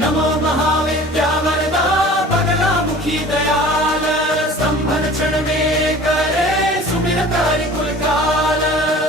नमो महाविद्यावरदा बगलामुखी दयाल स्तंभन क्षण में करे सुमिरत हरि कुल काल।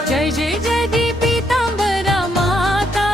जय जय जय दी पीतांबरा माता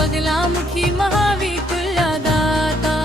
बगलामुखी महाविकुल दाता।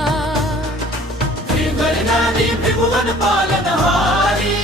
त्रिगुणादि त्रिभुवन पालनहारी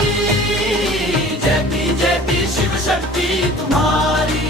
जयती शिव शक्ति तुम्हारी।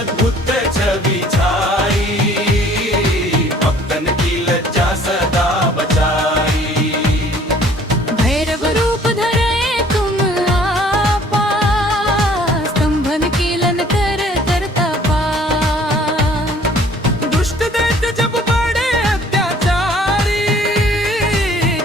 अद्भुत छवि छाई भक्तन की लज्जा सदा बचाई। भैरव रूप धरे तुम आपा स्तंभन कीलन कर करता पा। दुष्ट दैत्य जब बड़े अत्याचारी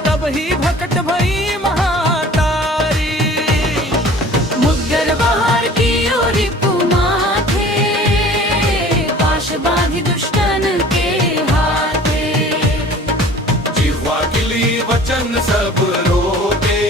तब ही भकट भई महातारी। मुग्गर बाहर की ओर बांधी दुष्टन के हाथे। जिह्वा किली वचन सब रोके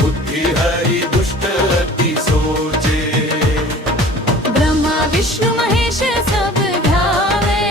बुद्धि हरि दुष्ट अति सोचे। ब्रह्मा विष्णु महेश सब ध्यावे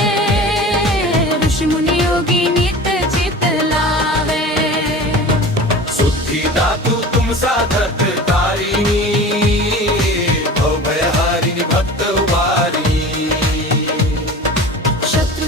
ऋषि मुनि योगी नित चित लावे। सुद्धि दातु तुम साधक कारिणी भयहारिणी भक्त वारिणी।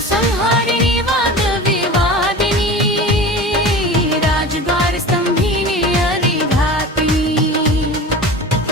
संहारिणी वाद विवादिनी राजद्वार स्तंभिनी हरिघातिनी।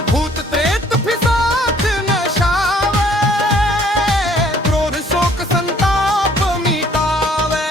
भूत प्रेत पिशाच नशावे क्रोध शोक संताप मिटावे।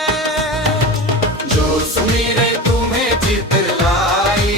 जो सुमिरे तुम्हें चित लाई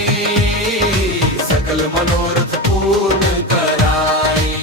सकल मनोरथ पूर्ण कराई।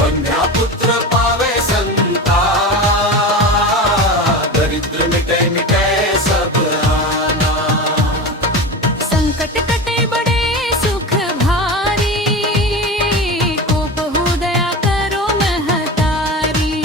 बंध्या पुत्र पावे संकट कटे बड़े सुख भारी को बहु दया करो महतारी।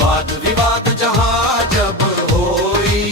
वाद विवाद जहाँ जब होई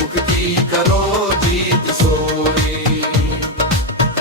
मुख की करो जीत सोई।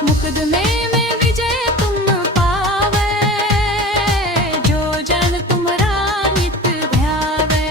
मुकदमे में विजय तुम पावे जो जन तुम्हारा नित ध्यावे।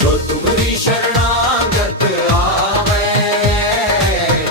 जो तुम्हारी शरणागत आवे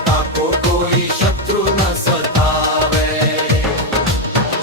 ताको कोई शत्रु न सतावे।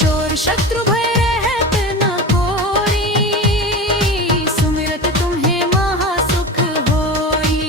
चोर शत्रु भय रहत न कोई सुमिरत तुम्हें महासुख होई।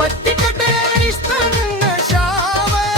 बत्ती कटे स्तन नशावे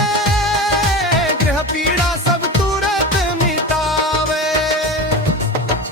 ग्रह पीड़ा सब तुरंत मिटावे।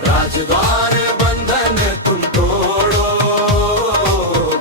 राजद्वार बंधन तुम तोड़ो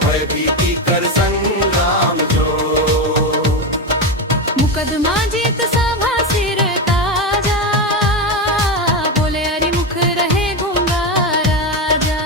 भयभीति कर संग्राम जो। मुकदमा जीत सभा सिर ताजा बोले हरि मुख रहे गूंगा राजा।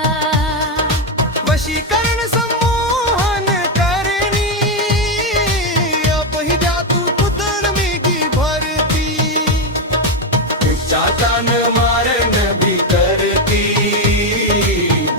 वशीकरण सम्मोहन करनी अब ही जातु पुतन में की भरती। चाचान मारन भी करती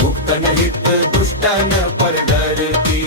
भुक्तन हित दुष्टन पर डरती।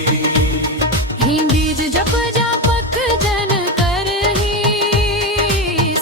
बीज जप जापक जन करही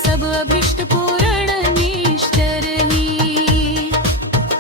सब अभिष्ट पूर्ण निश्चर ही।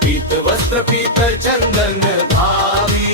पीत वस्त्र पीत चंदन भावी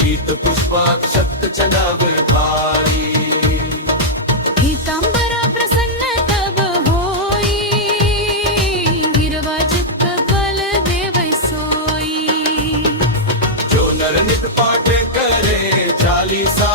पीत पुष्पाक्षत चनव धारी। पीतांबरा प्रसन्न तब होई गिरवा चित्त बल देव सोई। जो नर नित पाठ करे चालीसा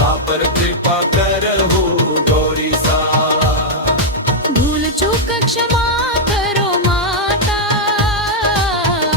तापर कृपा करहु गौरी सा। भूल चूक क्षमा करो माता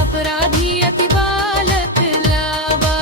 अपराधी अति बालक लावा।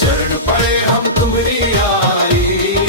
शरण पड़े हम तुम्हारी आई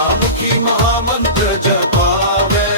बगलामुखी महामंत्र जपावे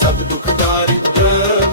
सब दुख दारिद्र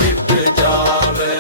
मिट जावे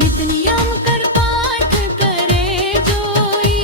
नित नियम कर पाठ करे जोई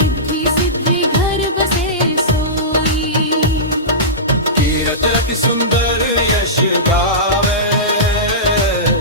रिद्धि सिद्धि घर बसे सोई कीरत अति सुंदर यश गावे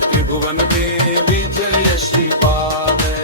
त्रिभुवन में विजय श्री पावे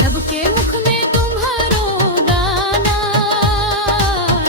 सबके मुख में तुम्हारो गाना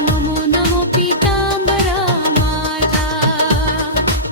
नमो नमो पीतांबरा माता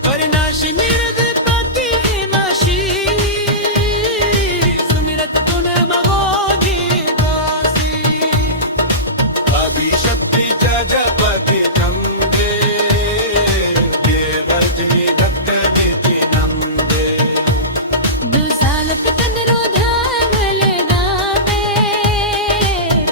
परिनाशी निर्विपत्ति नाशी सुमिरत गुण मगोगी दासी अभिशक्ति जजपति जंगे देवर्जि दत्त निधि नंदे दुसालक तनरो ध्यान लगावे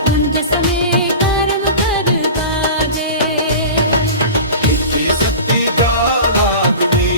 कुंज समय कर्म कर काजे इति सत्ति गालाग्नि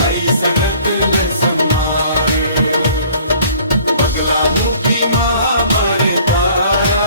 कई सनक समारे बगलामुखी महामर तारा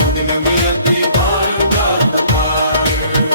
मुदिन में अति बाल गात पार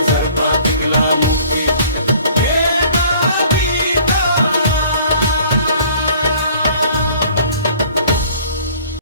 सर्पा बगलामुखी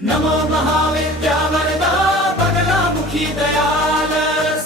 नमो महाविद्या वरदा बगलामुखी दयाल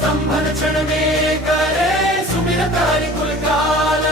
संभल क्षण में करे सुमिरत हरि कुल काल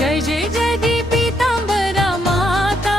जय जय जय दी पीतांबरा माता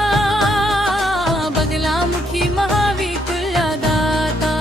बगलामुखी महाविकुल दाता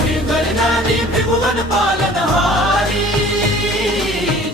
त्रिभुवनादि त्रिभुवन पालनहारी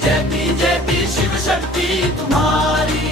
जयति शिव शक्ति तुम्हारी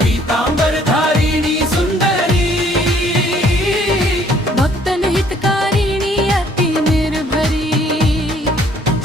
पीतांबर धारिणी सुंदरी भक्तन हितकारिणी अति निर्भरी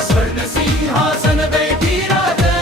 स्वर्ण सिंहासन बैठी राजे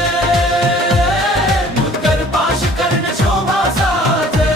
मुद्गर पाश कर्ण शोभा साजे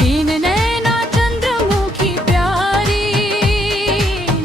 तीन नैना चंद्रमुखी प्यारी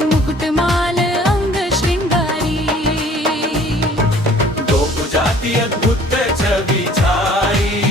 मुकुटमाल अंग श्रृंगारी दो जाति अद्भुत छवि छाई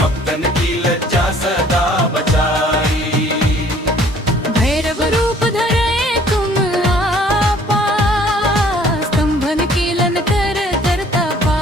भक्तन की लज्जा सदा बचाई भैरव रूप धरे तुम आपा स्तंभन कीलन कर करता पा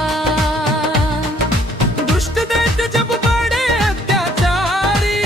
दुष्ट दैत्य जब बड़े अत्याचारी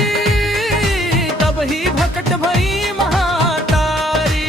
तब ही भकट भई महातारी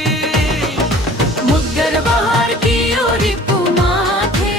मुद्गर बाहर की ओर पुमाथे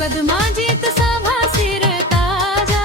मुकदमा जीत सभा सिर ताजा,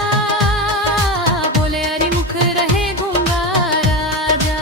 बोले अरे मुख रहे गुंगा राजा.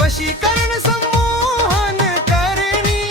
वशीकरण संमोहन करणी,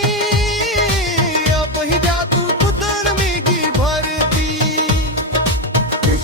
अपही द्या तू पुतण मेघी भरती.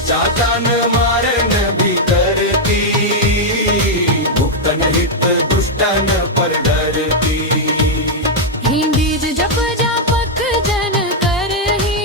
चाचान मारन भी करती, भुक्तन हित दुष्टन पर डरती. हिंदीज जप जापक जन करही,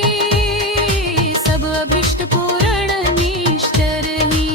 सब अभिष्ट पूर्ण निश्चर ही.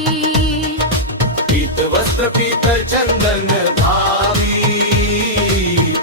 पीत वस्त्र पीत चंदन धावी,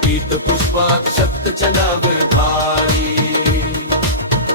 पीत पुष्पात शक्त चलाव धारी.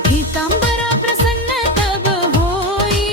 पीतांबरा प्रसन्न तब होई,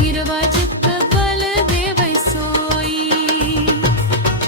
हिरवा चित्त बल देव सोई.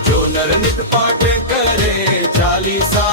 जो नर नित पाठ करे चालीसा,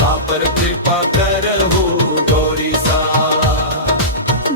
तापर कृपा करहु गौरीसा.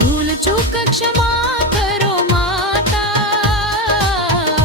भूल चूक क्षमा करो माता,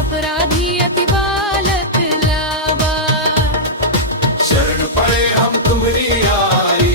अपराधी अति बालक लावा. शरण पड़े हम तुम्हारी आई,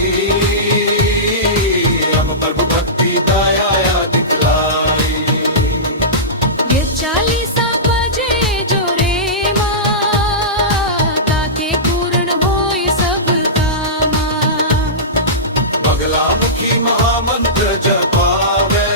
हम प्रभु भक्ति दया दिखलाई. ये 40 बजे जो रे माता के पूर्ण होय सब कामा. बगला मुखी महामंत्र जपावे,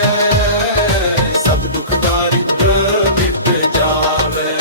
सब दुख दारिद्र मिट जावे.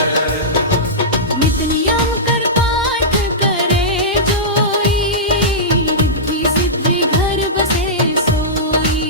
नित नियम कर पाठ करे जोई, रिद्धि सिद्धि घर बसे सोई.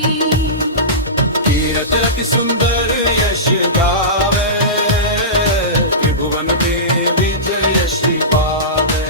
कीरत अति सुंदर यश गावे, त्रिभुवन में विजय श्री पावे.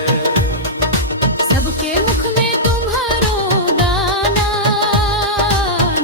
सबके मुख में तुम्हारो गाना,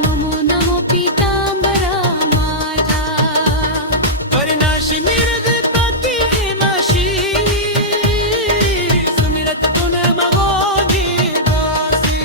नमो नमो पीतांबरा माता. परिनाशी निर्गति नाशी, सुमिरत गुण मगोगी दासी.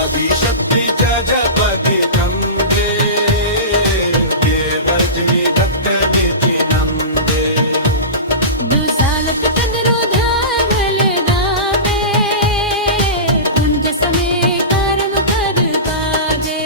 आदि शक्ति जपति गंगे, देवर्जनी दत्त निधि नंदे. दुसालत तंदरो ध्यान लगावे, कुंज समय कर्म कर पाजे.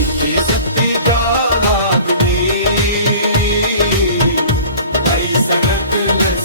इति शक्ति गानाग्नि, कई सगत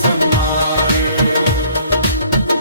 समारे.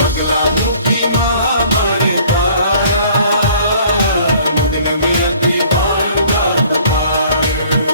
बगला मुखी महामण तारा, मुदिन में अति बाल गात पार.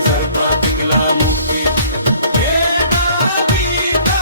सर्पा पिघला मुक्ति वेदा गीता.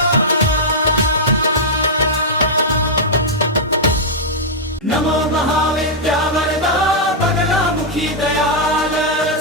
नमो महाविद्या वरदा, बगला मुखी दयाल.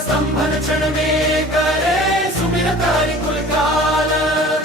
संभल क्षण में करे सुमिरत हरि कुल काल.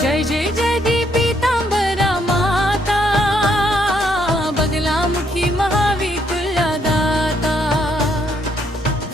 जय जय जय दी पीतांबरा माता, बगलामुखी महाविकुला दाता.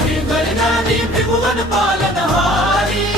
त्रिगुणादि त्रिभुवन पालनहारी,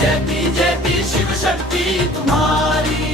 जयति शिव शक्ति तुम्हारी.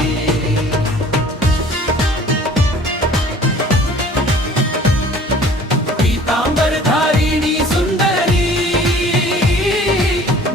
पीतांबर धारिणी सुंदरी,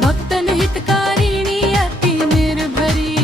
भक्तन हितकारिणी अति निर्भरी.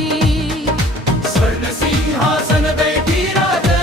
स्वर्ण सिंहासन बैठी राजे,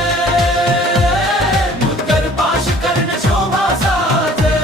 मुद्गर पाश कर्ण शोभा साजे.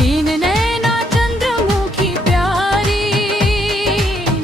तीन नैना चंद्रमुखी प्यारी,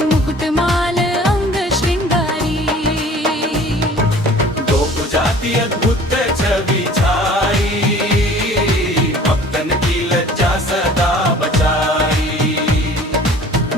मुकुटमाल अंग श्रृंगारी. दो जाति अद्भुत छवि छाई, भक्तन की लज्जा सदा बचाई.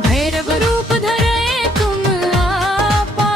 भैरव रूप धरे तुम आपा,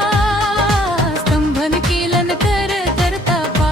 स्तंभन कीलन कर करता पा.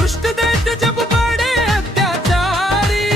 दुष्ट दैत्य जब बड़े अत्याचारी,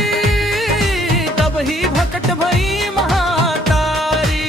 तब ही भकट भई महातारी.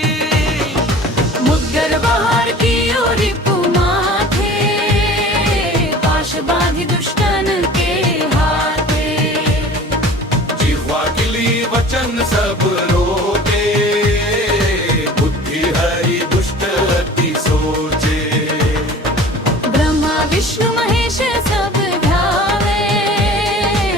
मुद्गर बाहर की ओर पुमाथे,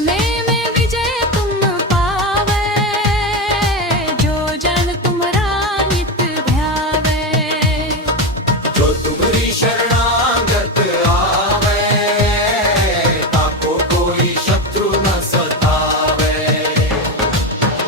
में विजय तुम पावे, जो जन तुम्हरा नित ध्यावे। जो तुम्हारी शरणागत आवे, ताको कोई शत्रु न सतावे।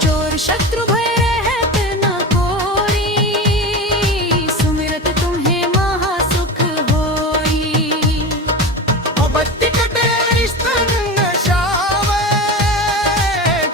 चोर शत्रु भय रहत न कोई, सुमिरत तुम्हें महासुख होई। बत्ती कटे स्तन नशावे,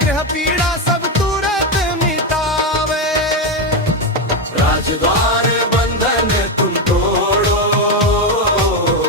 ग्रह पीड़ा सब तुरत मिटावे। राजद्वार बंधन तुम तोड़ो,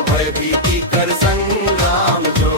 भयभीति कर संग्राम जो।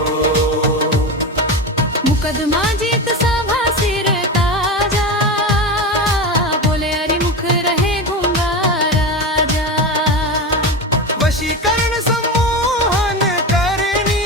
मुकदमा जीत सभा सिर ताजा, बोले हरिमुख रहे गूंगा राजा। वशीकरण सम्मोहन करनी,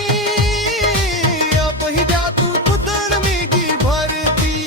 अपहि जातु कुतर्मी की भरती।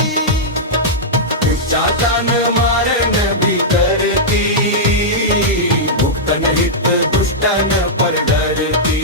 चाचान मारन भी करती, भुक्तन हित दुष्टन पर डरती।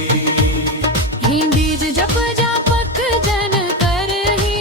बीज जप जापक जन करही,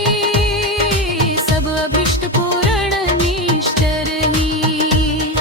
सब अभिष्ट पूर्ण निष्ठर ही।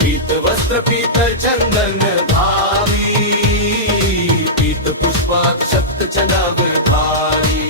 पीत वस्त्र पीत चंदन धारी, पीत पुष्पाक्षत चनव धारी।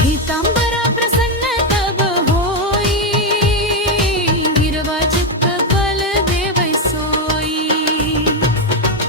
पीतांबरा प्रसन्न तब होई, गिरवा चित्त बल देवै सोई।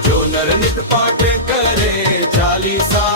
जो नर नित पाठ करे चालीसा,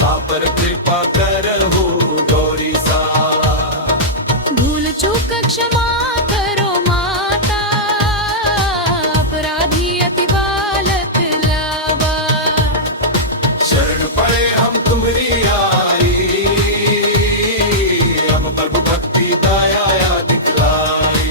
तापर कृपा करहु गौरीसा। भूल चूक क्षमा करो माता, अपराधी अति बालक लावा। शरण पड़े हम तुम्हारी आई, हम प्रभु भक्ति दया दिखलाई।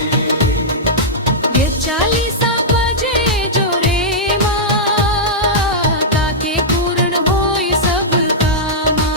ये चालीसा बजे जो रे माँ, ताके पूर्ण होय सब कामा।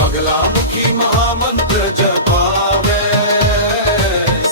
बगला मुखी महामंत्र जपावे,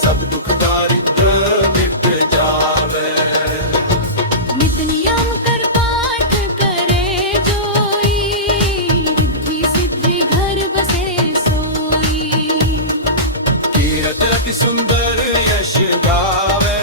सब दुख दारिद्र मिट जावे। नित नियम कर पाठ करे जोई, रिद्धि सिद्धि घर बसे सोई। कीरत अति सुंदर यश गावे,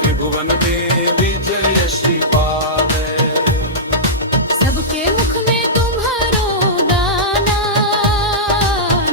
त्रिभुवन में विजय श्री पावे। सबके मुख में तुम्हारो गाना,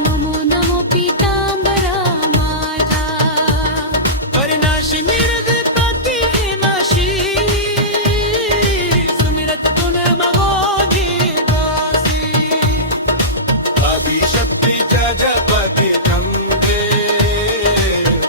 नमो नमो पीतांबरा माता। परिनाशी निर्गति नाशी, सुमिरत गुण मगोगी दासी। आदिशक्ति जजपति नंदे,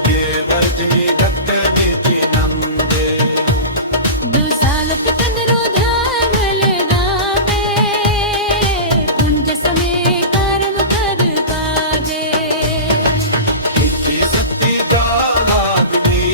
देवर्जि दत्त निधि नंदे। दुसालक तन रो ध्यान लगावे, कुंज समय कर्म कर काजे। इति सत्य दालादनी,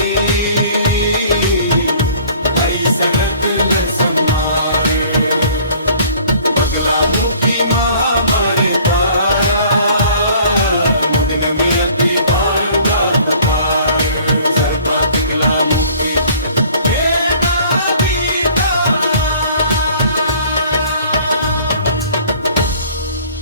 आई सगत न समारे। बगला मुखी महामारी तारा, मुदिन में अति बाल गात पार। सर्पा तिकला मुखी वेदा बीता।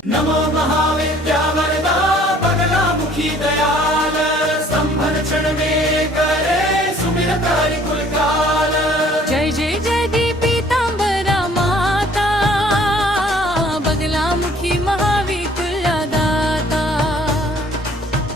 नमो महाविद्या वरदा, बगला मुखी दयाल। संभल क्षण में करे सुमिरत हरि कुल काल। जय जय जय दी पीतांबरा माता, बगला मुखी महाविकुला दाता।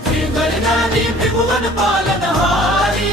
त्रिगुणानि त्रिभुवन पालनहारी,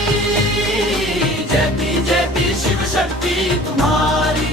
जयति शिव शक्ति तुम्हारी।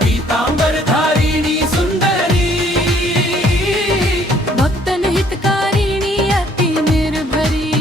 पीतांबर धारिणी सुंदरी, भक्तन हितकारिणी अति निर्भरी।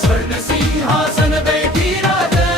स्वर्ण सिंहासन बैठी राजे,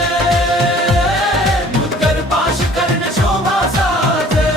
मुद्गर पाश कर्ण शोभा साजे।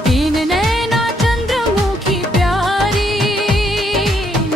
तीन नैना चंद्रमुखी प्यारी,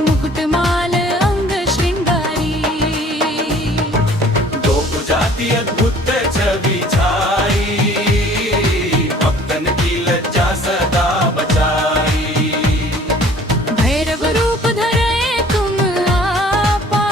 मुकुटमाल अंग श्रृंगारी। दो जाति अद्भुत छवि छाई, भक्तन की लज्जा सदा बचाई। भैरव रूप धरे तुम आपा,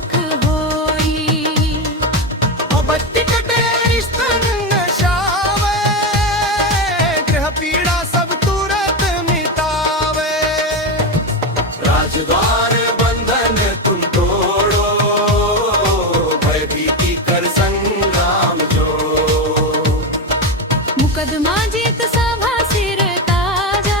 पद्माजीत सभा सिर ताजा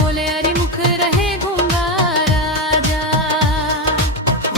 बोले अरे मुख रहे गूंगा राजा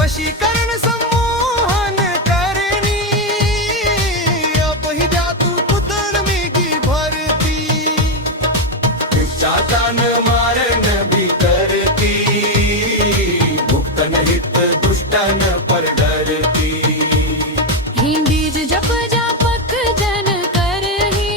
वशीकरण सम्मोहन करणी अब ही जा तू पुतळ मेगी भरती चाचान मारण भी करती भुक्तन हित दुष्टन पर डरती हिंदीज जप जापक जन करही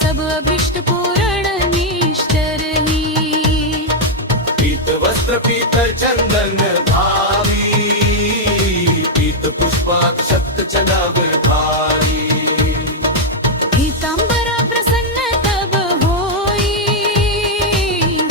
सब अभिष्ट पूर्ण निष्ठर ही पीत वस्त्र पीत चंदन भावी पीत पुष्पाक्षत चनव धारी पीतांबरा प्रसन्न तब होई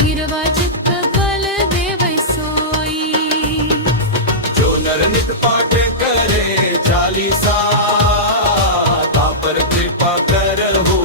गिरवा चित्त बल देव सोई जो नर नित पाठ करे चालीसा तापर कृपा करहु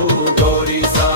गौरी सा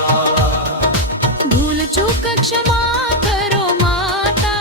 भूल चूक क्षमा करो माता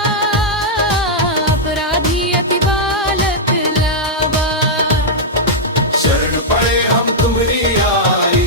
अपराधी अति बालक लावा शरण पड़े हम तुम्हारी आई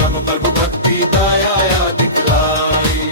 हम प्रभु भक्ति दया दिखलाई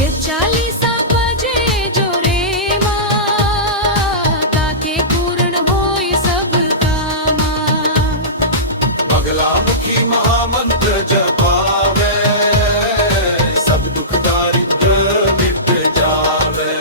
ये चालीसा बजे जो रे माता के पूर्ण होय सब कामा बगला मुखी महामंत्र जपावे सब दुख दारिद्र मिट जावे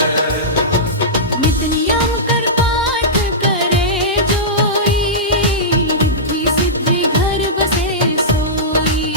नित नियम कर पाठ करे जोई रिद्धि सिद्धि घर बसे सोई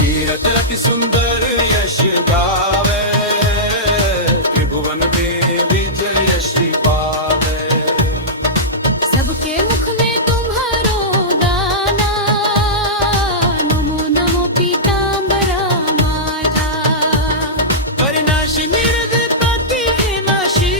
कीरत अति सुंदर यश गावे त्रिभुवन में विजय श्री पावे सबके मुख में तुम्हारो गाना नमो नमो पीतांबरा माता परिनाशी निर्गपति हिमाशी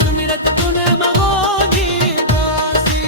सुमिरत गुण मगोगी दासी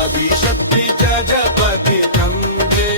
आदि शक्ति जजपति नंदे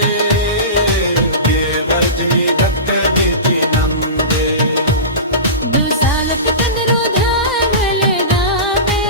देवर्जि दत्त निधि नंदे दुसालक तन रो ध्यान लगावे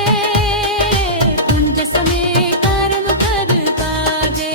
कुंज समय कर्म कर काजे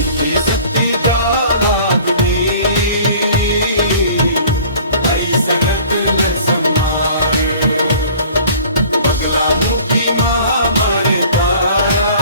इति शक्ति जालाग्नि हरि संगत ल सम्मार बगला मुखी महामर तारा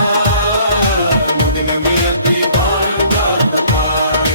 मुदन में अति बाण गात पार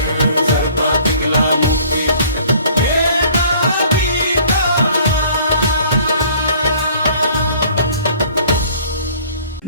सर्पा दिखला मुक्ति वेदा बीता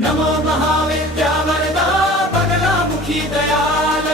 नमो महाविद्या वरदा बगला मुखी दयाल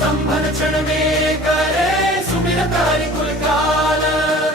संभन क्षण में करे सुमिरत हरि कुल काल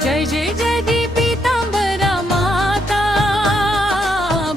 जय जय जय दी पीतांबरा माता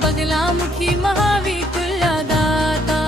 बगला मुखी महाविकुला दाता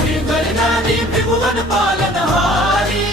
त्रिभुवनादि त्रिभुवन पालनहारी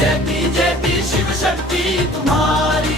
जयति शिव शक्ति तुम्हारी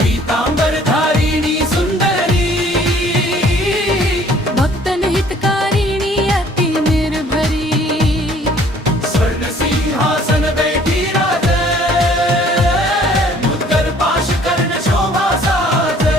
पीतांबर धारिणी सुंदरी भक्तन हितकारिणी अति निर्भरी स्वर्ण सिंहासन बैठी राजे मुद्गर पाश कर्ण शोभा साजे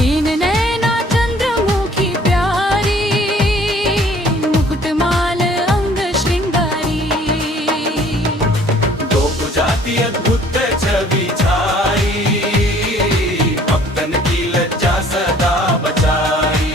तीन नैना चंद्रमुखी प्यारी मुकुटमाल अंग श्रृंगारी दो जाति अद्भुत छवि छाई भक्तन की लज्जा सदा बचाई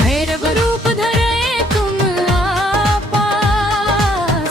भैरव रूप धरे तुम आपा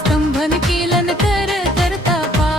स्तंभन कीलन कर करता पा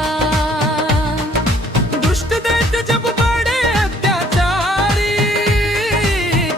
दुष्ट दैत्य जब बड़े अत्याचारी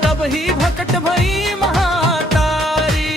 तब ही भकट भई महातारी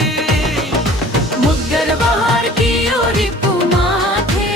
मुद्गर बाहर की ओर पुमाथे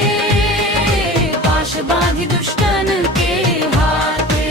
पाश बांधी दुष्टन के हाथे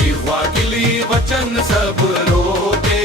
जिह्वा गिली वचन सब रोके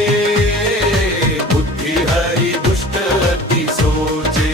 बुद्धि हरि दुष्ट अति सोचे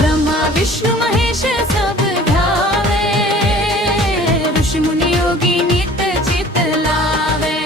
ब्रह्मा विष्णु महेश सब ध्यावे ऋषि मुनि योगी नित चित लावे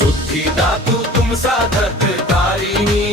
सुद्धि दातु तुम साधक तारिणी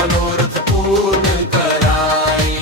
मनोरथ पूर्ण कराई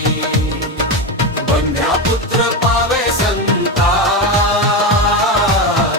बंध्या पुत्र पावे संता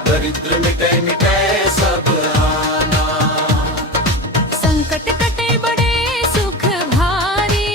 दरिद्र मिटे मिटे सब आना संकट कटे बड़े सुख भारी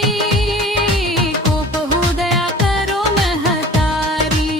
कोप हो दया करो महतारी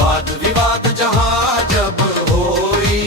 वाद विवाद जहाँ जब होई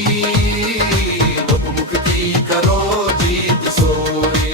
मुख की करो जीत सोई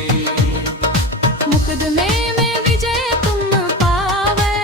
मुकदमे में विजय तुम पावे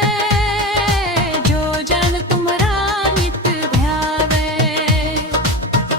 जो जन तुम्हारा नित ध्यावे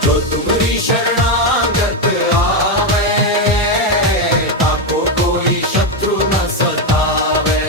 जो तुम्हारी शरणागत आवे ताको कोई शत्रु न सतावे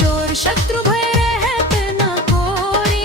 चोर शत्रु भय रहत न कोई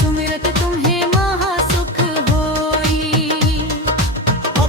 सुमिरत तुम्हें महासुख होई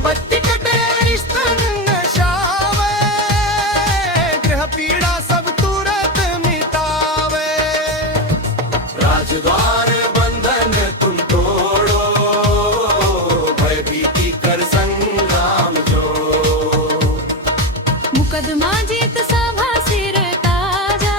बत्ती कटे रिश्तन नशावे ग्रह पीड़ा सब तुरंत मिटावे राजद्वार बंधन तुम तोड़ो भयभीति कर संग्राम जोड़ो मुकदमा जीत सभा सिर ताजा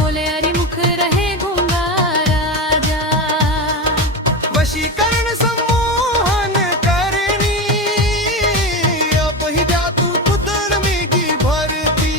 बोले अरि मुख रहे गूंगा राजा वशीकरण सम्मोहन करनी अपहिजा तू कुतर्मी की भरती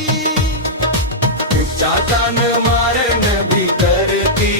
चातन मारन भी करती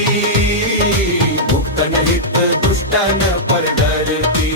भुक्तन हित दुष्टन पर डरती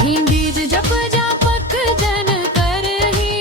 हिंदीज जप जापक जन करही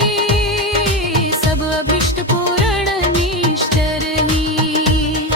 सब अभिष्ट पूर्ण निश्चर ही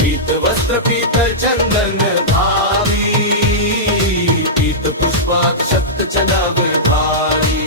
पीत वस्त्र पीत चंदन भावी पीत पुष्पाक्षत चनव धारी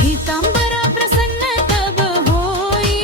पीतांबरा प्रसन्न तब होई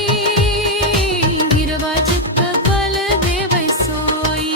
गिरवा चित्त बल देव सोई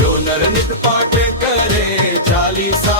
जो नर नित पाठ करे चालीसा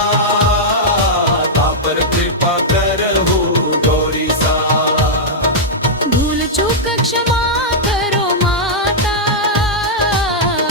तापर कृपा करहु गौरी सा भूल चूक क्षमा करो माता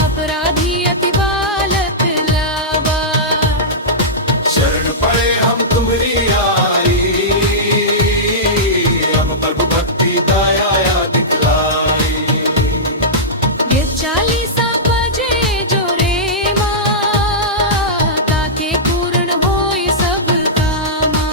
अपराधी अति बालक लावा शरण पड़े हम तुम्हारी आई हम प्रभु भक्ति दया दिखलाई ये चालीसा बजे जो रे माता के पूर्ण होय सब कामा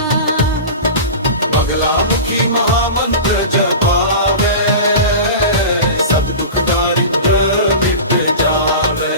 बगला मुखी महामंत्र जपावे सब दुख दारिद्र मिट जावे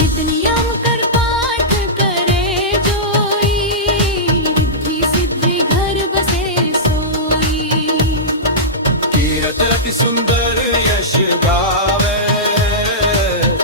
नित नियम कर पाठ करे जोई रिद्धि सिद्धि घर बसे सोई कीरत अति सुंदर यश गावे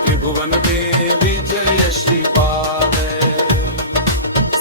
त्रिभुवन में विजय श्री पावे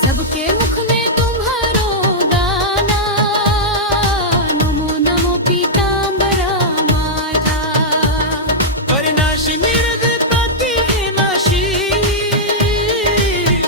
सबके मुख में तुम्हारो गाना नमो नमो पीतांबरा माता परिनाशी निर्गति नाशी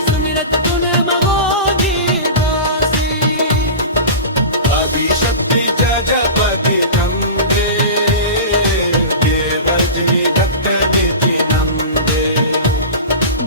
सुमिरत तुन मगोगी दासी आदि शक्ति जपति नंदे देवर्जनी दत्त निधि नंदे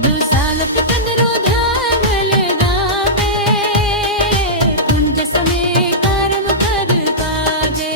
दुसाल पितन रो ध्यान लगावे कुंज समय कर्म कर काजे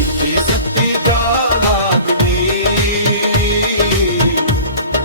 इति शक्ति जालाग्नि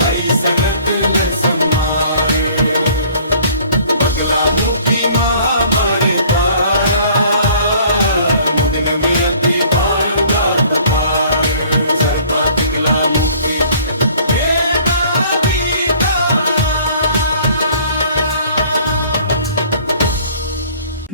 ऐसनक न सम्मारे बगला मुक्ति महामर तारा मुदिन में अति बाल जात पार सर्पा दिगला मुक्ति वेदा बीता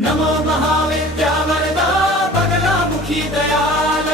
नमो महाविद्या वरदा बगला मुखी दयाल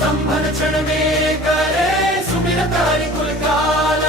संभल क्षण में करे सुमिरत हरि कुल काल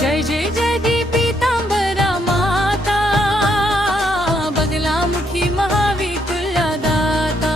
जय जय जय दी पीतांबरा माता बगला मुखी महाविकुला दाता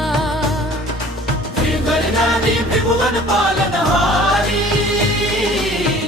त्रिगुणादि त्रिभुवन पालनहारी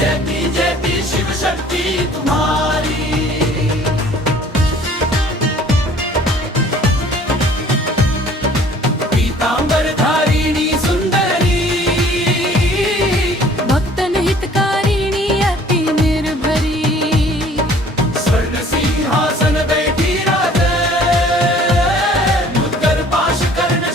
जयति शिव शक्ति तुम्हारी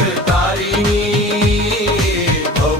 हितकारिणी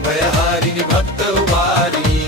भयहारिणी भक्त उबारिणी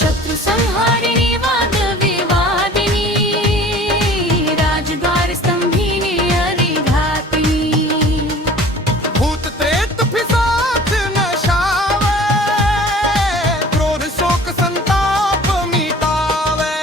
शत्रु संहारिणी वाद विवादिनी राजद्वार स्तंभिनी हरिघातिनी भूत प्रेत पिशाच नशावे क्रोध शोक संताप मिटावे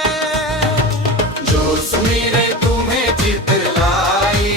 जो सुमिरे तुम्हें चित लाई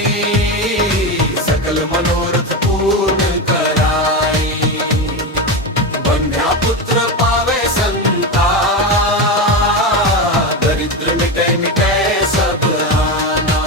सकल मनोरथ पूर्ण कराई बंध्या पुत्र पावे संता दरिद्र मिटे मिटे सब आना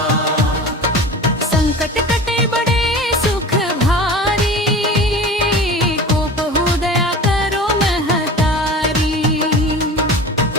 संकट कटे बड़े सुख भारी कोप हो दया करो महतारी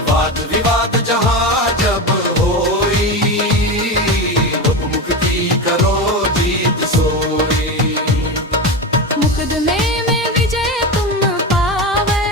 वाद विवाद जहाँ जब होई उपमुख की करो जीत सोई मुकदमे में विजय तुम पावे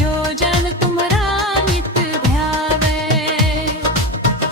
जो जन तुमरा नित ध्यावे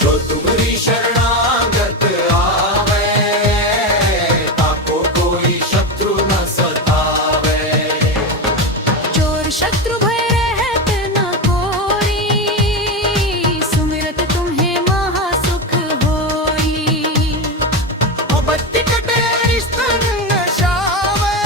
जो तुम्हारी शरणागत आवे ताको कोई शत्रु न सतावे चोर शत्रु भय रहत न कोई सुमिरत तुम्हें महासुख होई अबत्ति कटे स्तन नशावे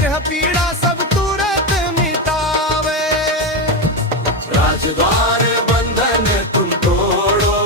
ग्रह पीड़ा सब तुरंत मिटावे राजद्वार बंधन तुम तोड़ो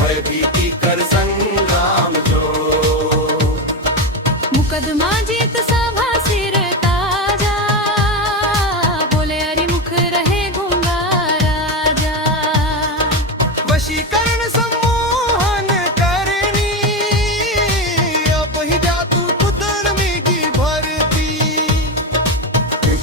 भयभीति कर संग्राम जो मुकदमा जीत सभा सिर ताजा बोले हरि मुख रहे गूंगा राजा वशीकरण सम्मोहन करनी अब ही जा तू कुतर्मी की भरती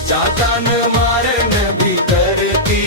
चाचन मारन भी करती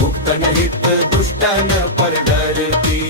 भुक्तन हित दुष्टन पर डरती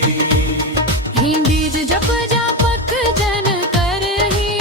हिंदीज जप जापक जन करही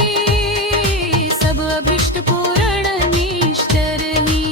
सब अभिष्ट पूर्ण निश्चर ही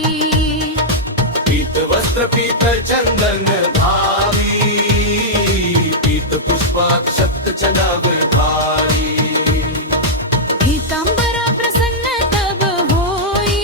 पीत वस्त्र पीत चंदन धारी पीत पुष्पाक शक्त चनव धारी पीतांबरा प्रसन्न तब होई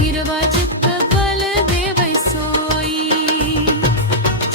गिरवा चित्त बल देव सोई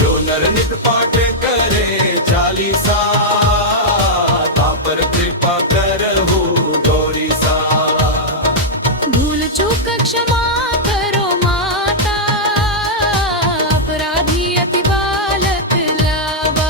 जो नर नित पाठ करे चालीसा तापर कृपा करहु गौरी सा भूल चूक क्षमा करो माता अपराधी अति बालक लावा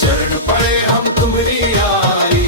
शरण पड़े हम तुम्हारी यारी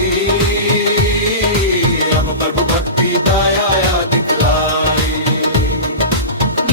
हम प्रभु भक्ति दया दिखलाई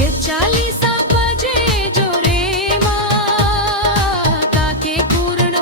ये 40 बजे जो रे माता के पूर्ण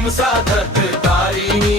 तुम साधत तारिणी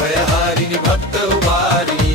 भयहारिणी भक्त उबारिणी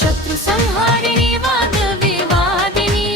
शत्रु संहारिणी वाद विवादिनी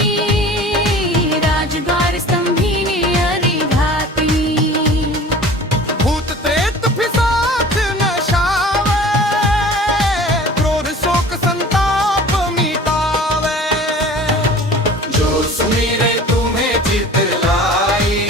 राजद्वार स्तंभिनी हरिघातिनी भूत प्रेत पिशाच नशावे क्रोध शोक संताप मिटावे जो सुमिरे तुम्हें चित लाई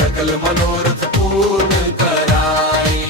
सकल मनोरथ पूर्ण कराई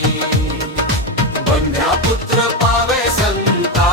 बंध्या पुत्र पावे संता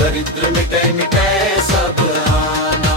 दरिद्र मिटे मिटे सब आना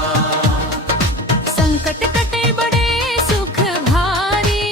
संकट कटे बड़े सुख भारी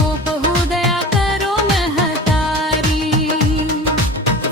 कोप हो दया करो महतारी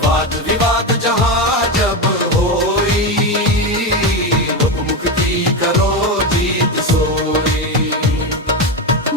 वाद विवाद जहाँ जब होई मुक्ति करो जीत सोई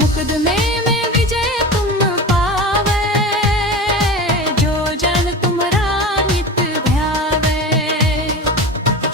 मुकदमे में विजय तुम पावे जो जन तुमरा नित ध्यावे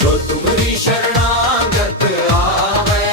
जो तुम्हारी शरणागत आवे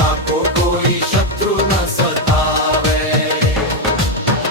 ताको कोई शत्रु न सतावे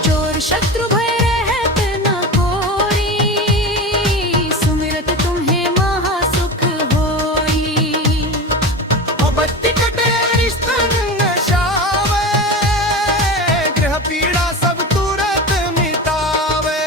चोर शत्रु भय रहत न कोई सुमिरत तुम्हें महासुख होई बत्ती कटे रिश्तन नशावे ग्रह पीड़ा सब तुरंत मिटावे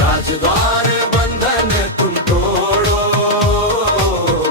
राजद्वार बंधन तुम तोड़ो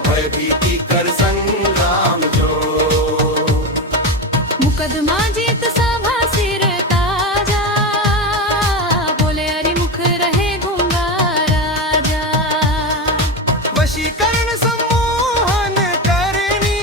भयभीति कर संग्राम जोड़ो मुकदमा जीत सभा सिर ताजा बोले अरि मुख रहे गूंगा राजा वशीकरण सम्मोहन करनी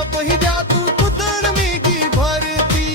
अब ही जा तू कुतर्मी की भरती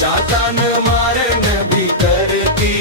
चातन मारन भी करती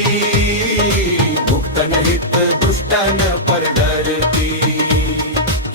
भुक्तन हित दुष्टन पर डरती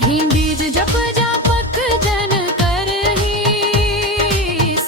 ही बीज जप जापक जन करही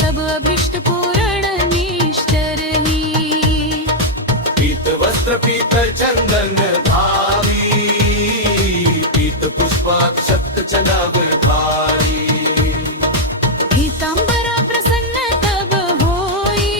सब अभिष्ट पूर्ण निश्चर ही पीत वस्त्र पीत चंदन धारी पीत पुष्पाक्षत चनव धारी पीतांबरा प्रसन्न तब होई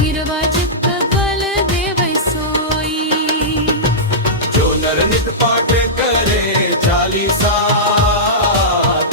गिरवा चित्त बल देव सोई जो नर नित पाठ करे चालीसा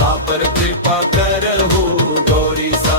तापर कृपा करहु गौरी सा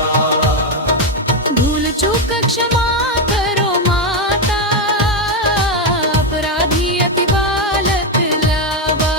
भूल चूक क्षमा करो माता अपराधी अति बालक लावा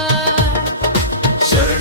शरण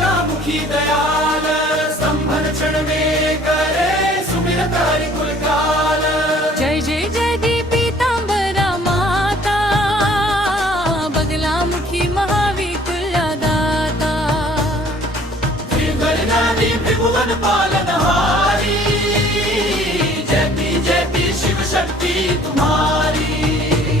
तुम्हारी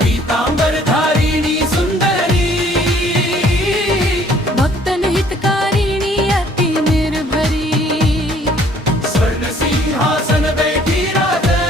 पीतांबर धारिणी सुंदरी भक्तन हितकारिणी अति निर्भरी स्वर्ण सिंहासन बैठी राजे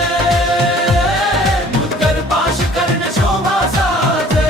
मुद्गर पाश कर्ण शोभा साजे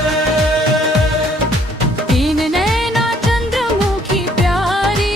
तीन नैना चंद्रमुखी प्यारी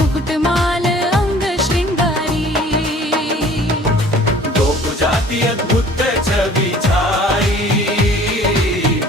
मुकुटमाल अंग श्रृंगारी लोक जाती अद्भुत छवि छाई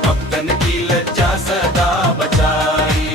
भक्तन की लज्जा सदा बचाई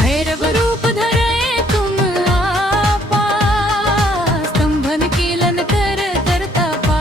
भैरव रूप धरे तुम आपा स्तंभन कीलन कर करता पा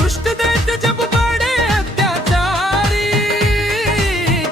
दुष्ट दैत्य जब बड़े अत्याचारी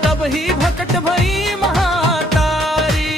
तब ही भकट भई महातारी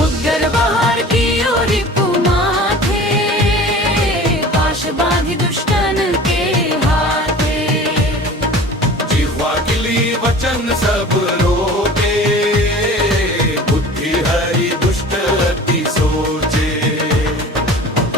मुद्गर बहार की ओरी पुमाथे पाश बांधी दुष्टन के हाथे जिह्वा किली वचन सब रोके बुद्धि हरि दुष्ट अति सोचे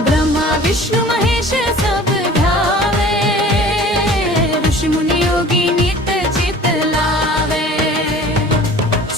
ब्रह्मा विष्णु महेश सब ध्यावे ऋषि मुनि योगी नित चित लावे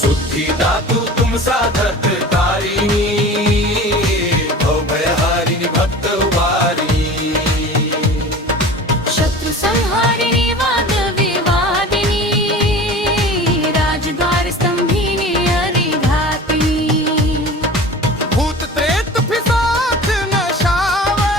सुद्धि दातु तुम साधक तारिणी भयहारिणी भक्त वारिणी शत्रु संहारिणी वाद विवादिनी राजद्वार स्तंभिनी हरिघातिनी भूत प्रेत पिशाच नशावे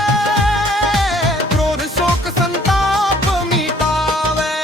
क्रोध शोक संताप मिटावे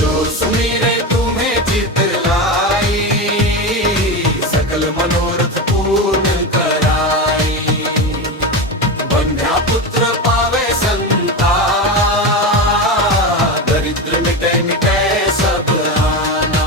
जो सुमिरे तुम्हें चित लाई सकल मनोरथ पूर्ण कराई बंध्या पुत्र पावे संता दरिद्र मिटे मिटे सब आना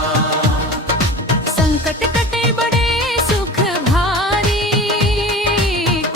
संकट कटे बड़े सुख भारी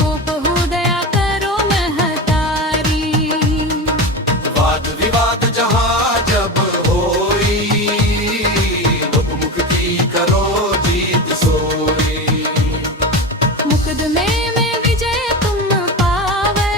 कोप हो दया करो महतारी वाद विवाद जहाँ जब होई उपमुख की करो जीत सोई मुकदमे में विजय तुम पावे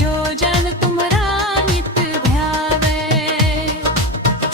जो जन तुम्हारा नित ध्यावे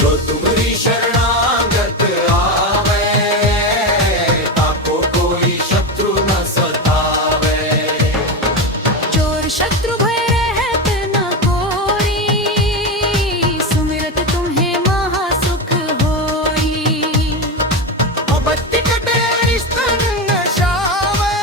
जो तुम्हारी शरणागत आवे ताको कोई शत्रु न सतावे चोर शत्रु भय रहत न कोई सुमिरत तुम्हें महासुख होई अबत्ति कटे स्तन नशावे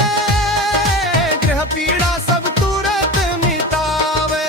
ग्रह पीड़ा सब तुरंत मिटावे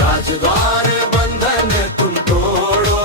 राजद्वार बंधन तुम तोड़ो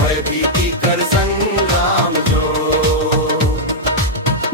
भयभीति कर संग्राम जो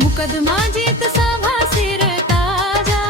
मुकदमा जीत सभा सिर ताजा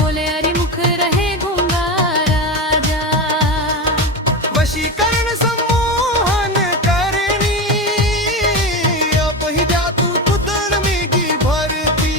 बोले हरि मुख रहे गूंगा राजा वशीकरण सम्मोहन करनी अब ही जा तू कुतर्मी की भरती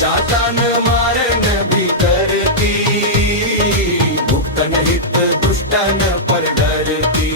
चाटन मारन भी करती भुक्तन हित दुष्टन पर डरती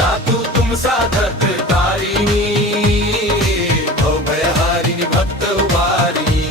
दातू तुम साधक तारिणी भयहारिणी भक्त उबारिणी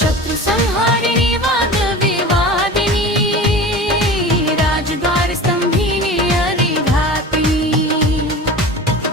शत्रु संहारिणी वाद विवादिनी राजद्वार स्तंभिनी हरिघातिनी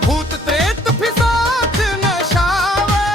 भूत प्रेत पिशाच नशावे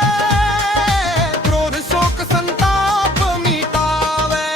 क्रोध शोक संताप मिटावे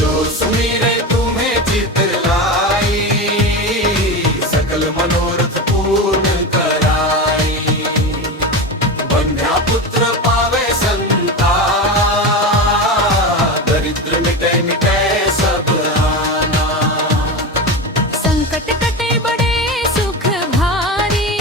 जो सुमिरे तुम्हें चित लाई सकल मनोरथ पूर्ण कराई बंध्या पुत्र पावे संता दरिद्र मिटे मिटे सब आना संकट कटे बड़े सुख भारी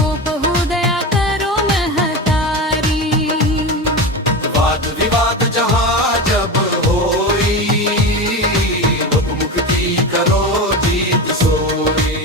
कोप हो दया करो महतारी वाद विवाद जहाँ जब होई उपमुख की करो जीत सोई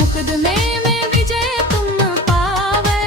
मुकदमे में विजय तुम पावे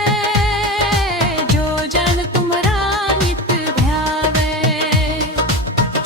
जो जन तुमरा नित ध्यावे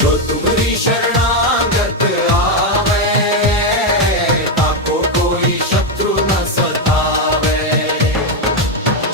जो तुम्हारी शरणागत आवे ताको कोई शत्रु न सतावे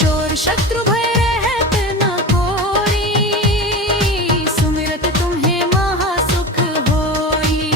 चोर शत्रु भय रहत न कोई सुमिरत तुम्हें महासुख होई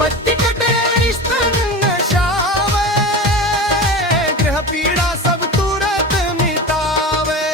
बत्ती कटे स्तन नशावे ग्रह पीड़ा सब तुरंत मिटावे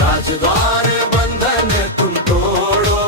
राजद्वार बंधन तुम तोड़ो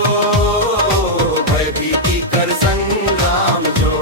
भयभीति कर संग्राम जो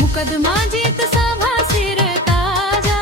मुकदमा जीत सभा सिर ताजा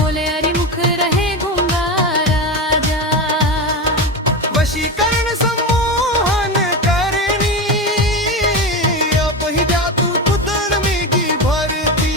बोले हरि मुख रहे गूंगा राजा वशीकरण सम्मोहन करनी अब ही जा तू कुतर्मी भरती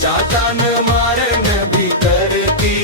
चाटन मारन भी करती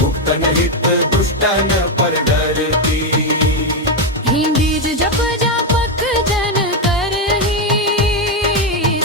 भुक्तन हित दुष्टन पर डरती हिंदीज जप जापक जन करही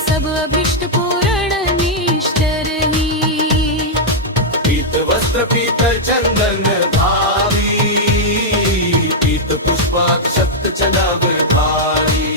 सब अभिष्ट पूर्ण निष्ठर ही पीत वस्त्र पीत चंदन भावी पीत पुष्पाक शक्त चलाव धारी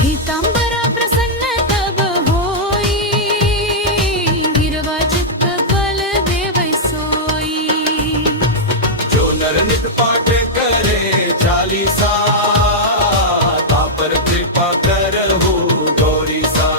पीतांबरा प्रसन्न तब होई गिरवा चित्त बल देव सोई जो नर नित पाठ करे चालीसा तापर कृपा करहु गौरी सा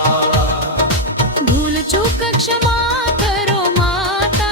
भूल चूक क्षमा करो माता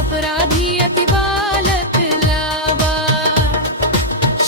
अपराधी अति बालक लावा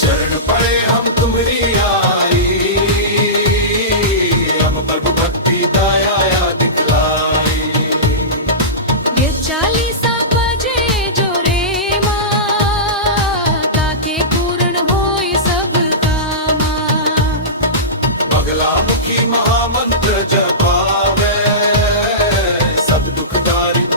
शरण पड़े हम तुम्हारी आई हम प्रभु भक्ति दया दिखलाई ये 40 बजे जो रे माता के पूर्ण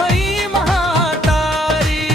भई महातारी।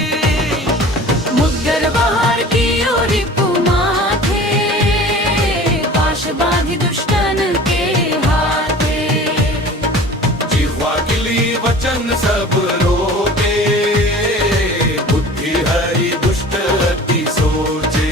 मुद्गर बहार की ओरी पुमाथे पाश बांधी दुष्टन के हाथे जिह्वा गिली वचन सब रोके बुद्धि हरि दुष्ट अति सोचे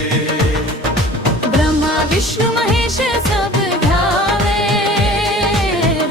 ब्रह्मा विष्णु महेश सब ध्यावे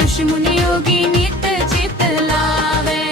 ऋषि मुनि योगी नित चित लावे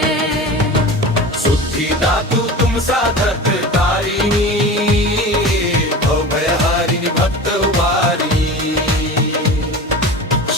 सुद्धि दातु तुम साधक तारिणी भयहारिणी भक्त वारिणी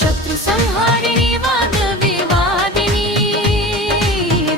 शत्रु संहारिणी वाद विवादिनी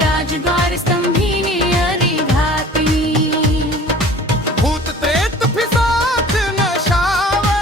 राजद्वार स्तंभिनी हरिघातिनी भूत प्रेत पिशाच नशावे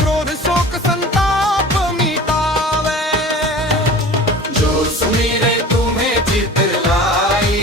क्रोध शोक संताप मिटावे। जो सुमिरे तुम्हें चित लाई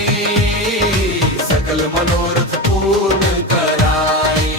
सकल मनोरथ पूर्ण कराई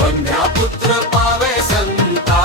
बंध्या पुत्र पावे संता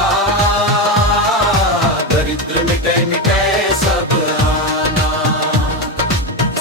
दरिद्र मिटे मिटे सब आना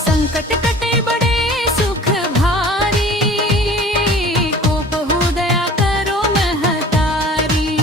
संकट कटे बड़े सुख भारी को बहु दया करो महतारी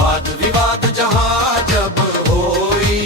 वाद विवाद जहाँ जब होई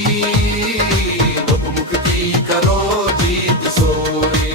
उपमुख की करो जीत सोई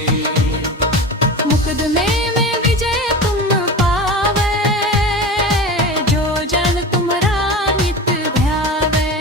मुकदमे में विजय तुम पावे जो जन तुम्हारा नित ध्यावे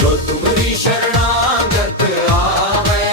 जो तुम्हारी शरणागत आवे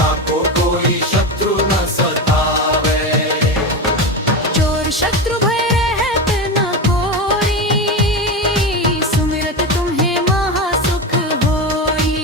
ताको कोई शत्रु न सतावे चोर शत्रु भय रहत न कोई सुमिरत तुम्हें महासुख होई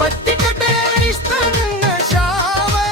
बत्ती कटे स्तन नशावे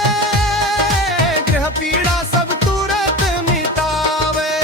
ग्रह पीड़ा सब तुरंत मिटावे।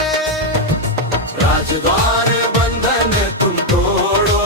राजद्वार बंधन तुम तोड़ो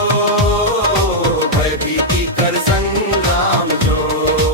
भयभीति कर संग्राम जोड़ो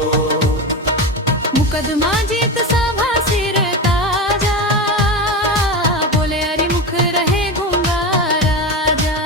मुकदमा जीत सभा सिर ताजा बोले अरि मुख रहे गूंगा राजा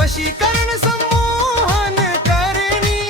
वशीकरण सम्मोहन करनी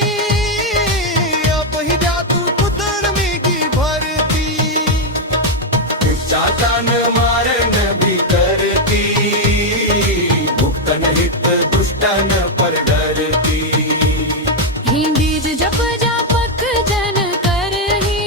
अब ही जा तू कुतर्मी की भरती। चाटन मारन भी करती भुक्तन हित दुष्टन पर डरती ही बीज जप जापक जन करही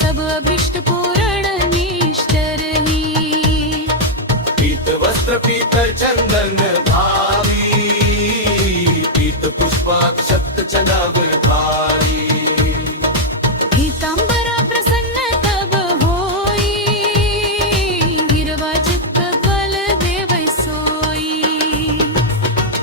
सब अभिष्ट पूर्ण निष्ठर ही पीत वस्त्र पीत चंदन भावी पीत पुष्पाक्षत चनव धारी पीतांबरा प्रसन्न तब होई गिरवा चित्त बल देव सोई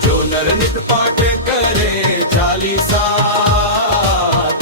जो नर नित पाठ करे चालीसा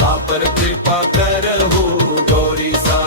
तापर कृपा करहु गौरी सा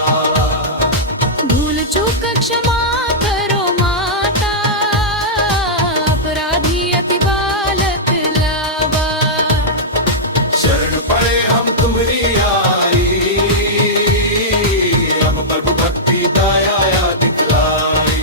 भूल चूक क्षमा करो माता अपराधी अति बालक लावा शरण पड़े हम तुम्हारी आई हम प्रभु भक्ति दया दिखलाई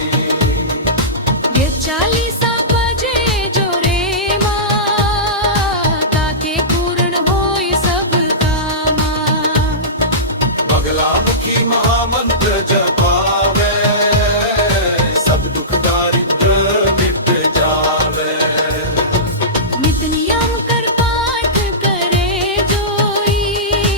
ये 40 बजे जो रे माँ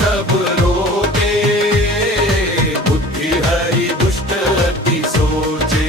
सब रोके बुद्धि हरि दुष्ट अति सोचे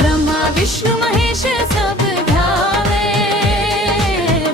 ब्रह्मा विष्णु महेश सब ध्यावे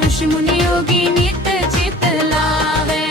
ऋषि मुनि योगी नित चित लावे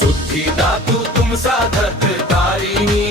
शुद्धि दातु तुम साधक तारिणी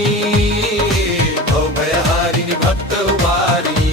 भव भयहारिणी भक्त वारिणी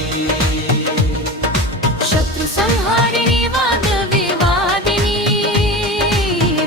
शत्रु संहारिणी वाद विवादिनी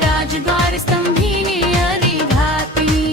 राजद्वार स्तंभिनी हरिघातिनी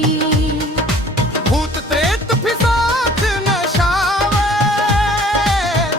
भूत प्रेत पिशाच नशावे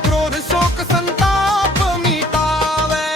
क्रोध शोक संताप मिटावे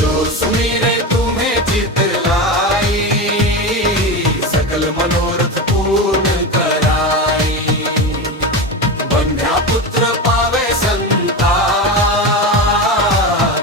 जो सुमिरे तुम्हें चित लाई सकल मनोरथ पूर्ण कराई बंध्या पुत्र पावे संता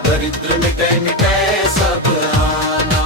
दरिद्र मिटे मिटे सब आना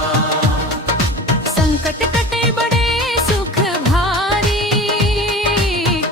संकट कटे बड़े सुख भारी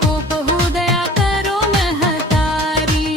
को बहु दया करो महतारी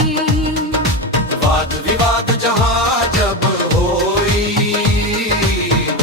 वाद विवाद जहाँ जब होई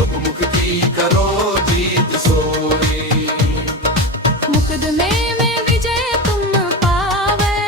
उपमुख की करो जीत सोई मुकदमे में विजय तुम पावे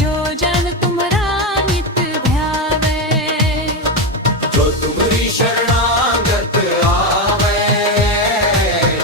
जो जन तुम्हारा नित ध्यावे जो तुम्हारी शरणागत आवे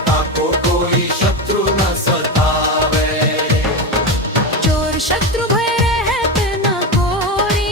ताको कोई शत्रु न सतावे चोर शत्रु भय रहत न कोई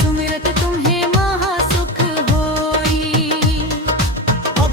सुमिरत तुम्हें महासुख होई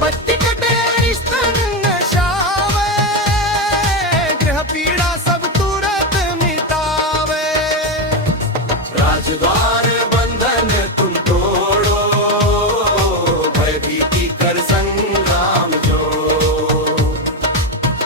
बत्ती कटे स्तन नशावे ग्रह पीड़ा सब तुरंत मिटावे राजद्वार बंधन तुम तोड़ो भयभीति कर संग्राम जो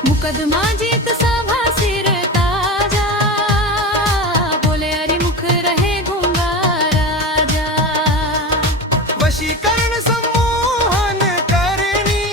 मुकदमा जीत सभा सिर ताजा बोले हरि मुख रहे गूंगा राजा वशीकरण सम्मोहन करनी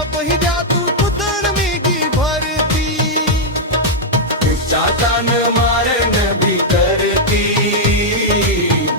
अब ही जा तू कुतर्मी की भरती चातन मारन भी करती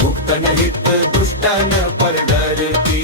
भुक्तन हित दुष्टन पर डरती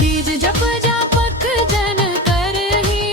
बीज जप जापक जन करही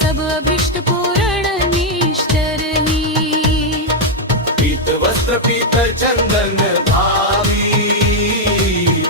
सब अभिष्ट पूर्ण निष्ठर ही पीत वस्त्र पीत चंदन भावी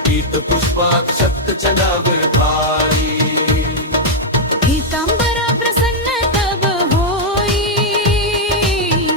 पीत पुष्पाक शक्त चलाव धारी पीतांबरा प्रसन्न तब होई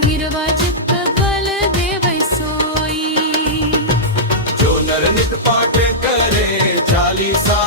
गिरवा चित्त बल देव सोई जो नर नित पाठ करे चालीसा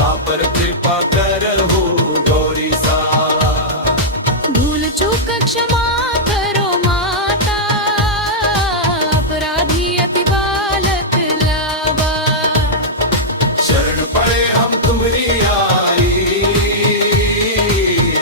तापर कृपा कर हो गौरी सा भूल चूक क्षमा करो माता अपराधी अति बालक लावा शरण पड़े हम तुम्हारी आई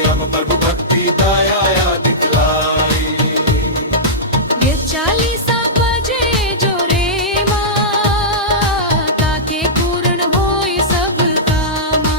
हम प्रभु भक्ति दया दिखलाई ये 40 बजे जो रे माता के पूर्ण होई सब कामा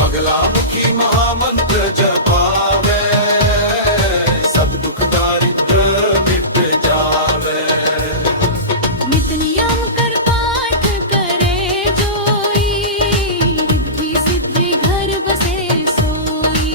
बगला मुखी महामंत्र जपावे सब दुख दारिद्र मिट जावे नित नियम कर पाठ करे जोई रिद्धि सिद्धि घर बसे सोई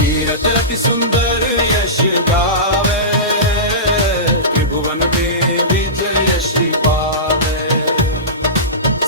कीरत अति सुंदर यश गावे त्रिभुवन में विजय श्री पावे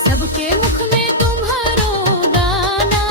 सबके मुख में तुम्हारो गाना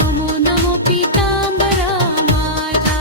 नमो नमो पीतांबरा माता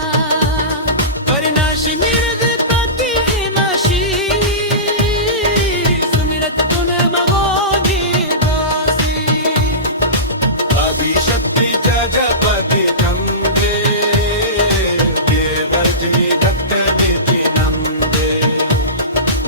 परिनाशी निर्विपत्ति विनाशी सुमिरत तुन मगोगी दासी अभिशक्ति जजपति जम्बे देवर्जि दत्त निधि नंदे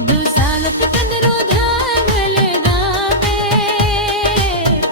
दुसालत तनरो ध्यान लगावे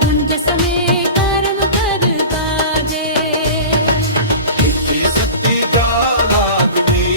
कुंज समय कर्म कर काजे इति शक्ति का लागनी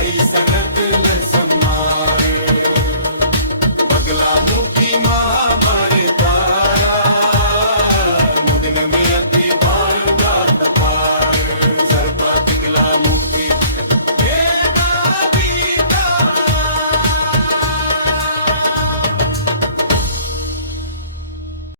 ऐसा नकल समार बगला